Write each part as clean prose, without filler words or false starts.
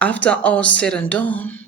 After all said and done,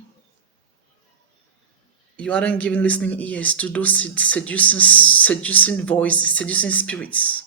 you aren't giving listening ears to those seducing voices, seducing spirits.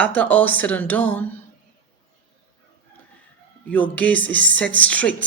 After all said and done, your gaze is set straight.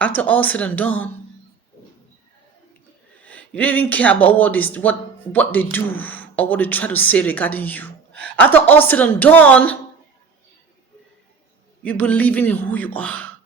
After all said and done, you don't even care about what they do or what they try to say regarding you. After all said and done, you believe in who you are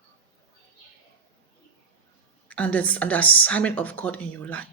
and the assignment of God in your life.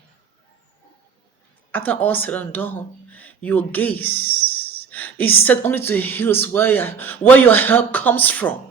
After all said and done, your gaze is set only to the hills where your help comes from.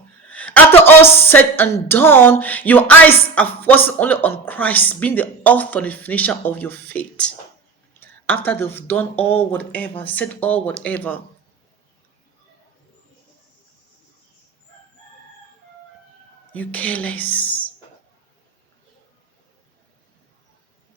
After all said and done, your eyes are focused only on Christ, being the author and the finisher of your faith. After they've done all whatever, said all whatever, you care less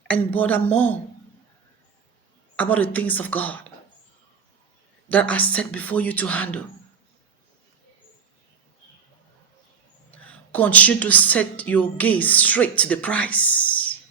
and bother more about the things of God that are set before you to handle. Continue to set your gaze straight to the prize.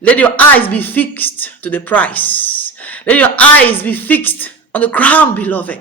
Let your eyes be fixed to the prize. Let your eyes be fixed on the crown, beloved.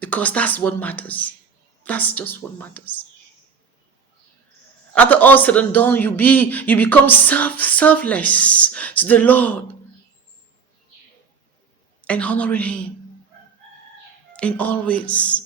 Because that's what matters. That's just what matters. After all said and done, you become selfless to the Lord and honoring Him in all ways.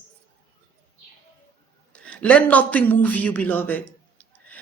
Let nothing move you, beloved.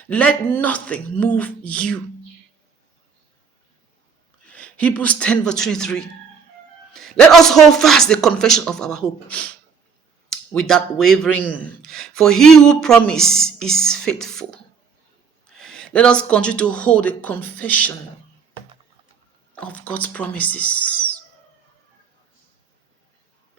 Let nothing move you. Hebrews 10 verse 23. Let us hold fast the confession of our hope without wavering, for He who promised is faithful. Let us continue to hold the confession of God's promises,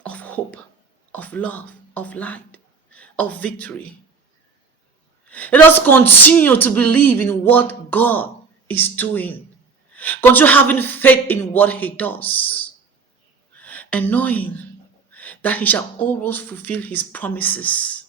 of hope, of love, of light, of victory. Let us continue to believe in what God is doing. Continue having faith in what He does. And knowing that He shall always fulfill His promises.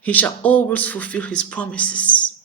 He shall always fulfill His promises.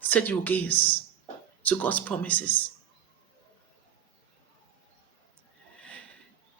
Set your gaze to God's promises.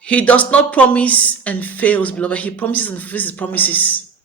He does not promise and fails, beloved. He promises and fulfills His promises.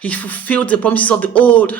He fulfilled the promises of the old,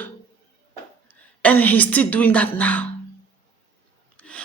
and He's still doing that now.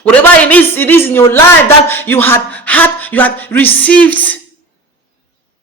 Whatever it is in your life that you had received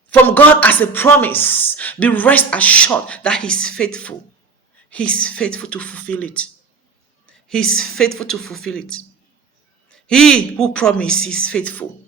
from God as a promise, be rest assured that He's faithful. He's faithful to fulfill it. He's faithful to fulfill it. He who promises is faithful.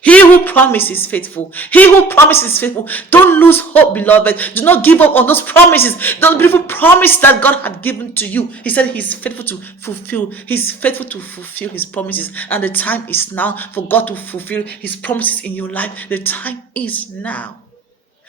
He who promises is faithful. He who promises is faithful. Don't lose hope, beloved. Do not give up on those promises. Those beautiful promises that God had given to you. He said He's faithful to fulfill. He's faithful to fulfill His promises. And the time is now for God to fulfill His promises in your life. The time is now.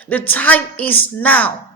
The time is now.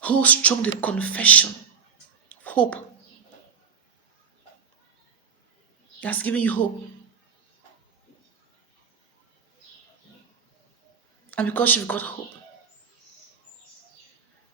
Hold strong the confession of hope. That's giving you hope. And because you've got hope,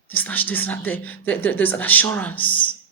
there's an assurance.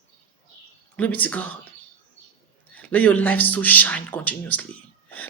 Glory be to God. Let your life so shine continuously.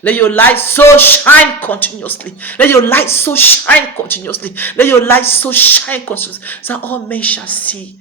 Let your light so shine continuously. Let your light so shine continuously. Let your light so shine continuously. So all men shall see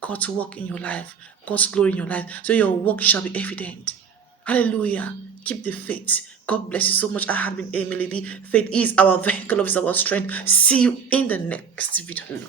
God's work in your life, God's glory in your life. So your work shall be evident. Hallelujah. Keep the faith. God bless you so much. I have been Emily B. Faith is our vehicle, of our strength. See you in the next video.